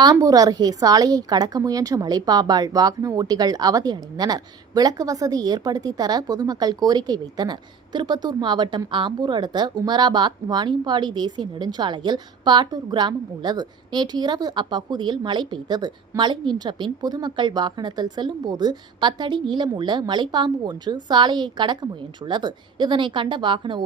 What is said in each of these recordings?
ஆம்பூர் அருகே சாலையை கடக்க முயன்ற மலைப்பாம்பால் வாகன ஓட்டிகள் அவதியடைந்தனர். விளக்கு வசதி ஏற்படுத்தி தர பொதுமக்கள் கோரிக்கை வைத்தனர். திருப்பத்தூர் மாவட்டம் ஆம்பூர் அடுத்த உமராபாத் வாணியம்பாடி தேசிய நெடுஞ்சாலையில் பாட்டூர் கிராமம் உள்ளது. நேற்று இரவு அப்பகுதியில் மழை பெய்தது. மழை நின்ற பின் பொதுமக்கள் வாகனத்தில் செல்லும்போது 10 அடி நீளமுள்ள மலைப்பாம்பு ஒன்று சாலையை கடக்க முயன்றுள்ளது. இதனை கண்ட வாகன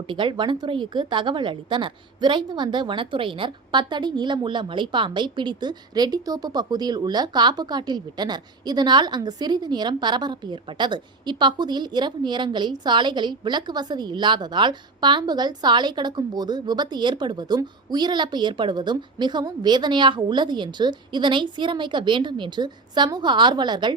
ஓட்டிகள் வனத்துறைக்கு தகவல் அளித்தனர். விரைந்து வந்த வனத்துறையினர் 10 அடி நீளமுள்ள மலைப்பாம்பை பிடித்து ரெட்டித்தோப்பு பகுதியில் உள்ள காப்பு காட்டில் விட்டனர். இதனால் அங்கு சிறிது நேரம் பரபரப்பு ஏற்பட்டது. இப்பகுதியில் இரவு நேரங்களில் சாலைகளில் விளக்கு வசதி இல்லாததால் பாம்புகள் சாலை கடக்கும் போது விபத்து ஏற்படுவதும் உயிரிழப்பு ஏற்படுவதும் மிகவும் வேதனையாக உள்ளது என்று இதனை சீரமைக்க வேண்டும் என்று சமூக ஆர்வலர்கள்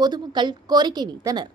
பொதுமக்கள் கோரிக்கை வைத்தனர்.